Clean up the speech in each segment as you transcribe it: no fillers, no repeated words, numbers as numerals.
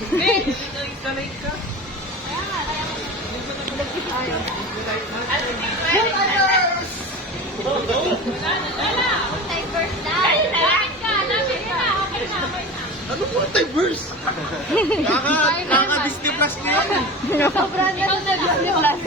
Ano po multiverse? Kaka-Disney Plus niya yan. Sobrang na Disney Plus.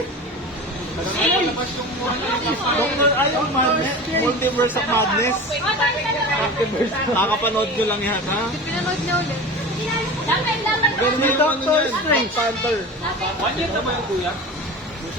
Dr. Iron Madness, Multiverse of Madness. Nakapanood nyo lang yan, ha? Pinanood niya ulit. Ganun yung ano yan, Black Panther. One year na ba yung kuya?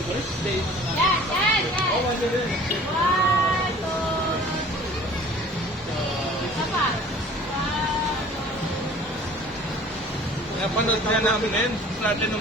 Birthday. Yan, yan, yan. One year din. One, two, isa pa. Napanood niya namin, natin nung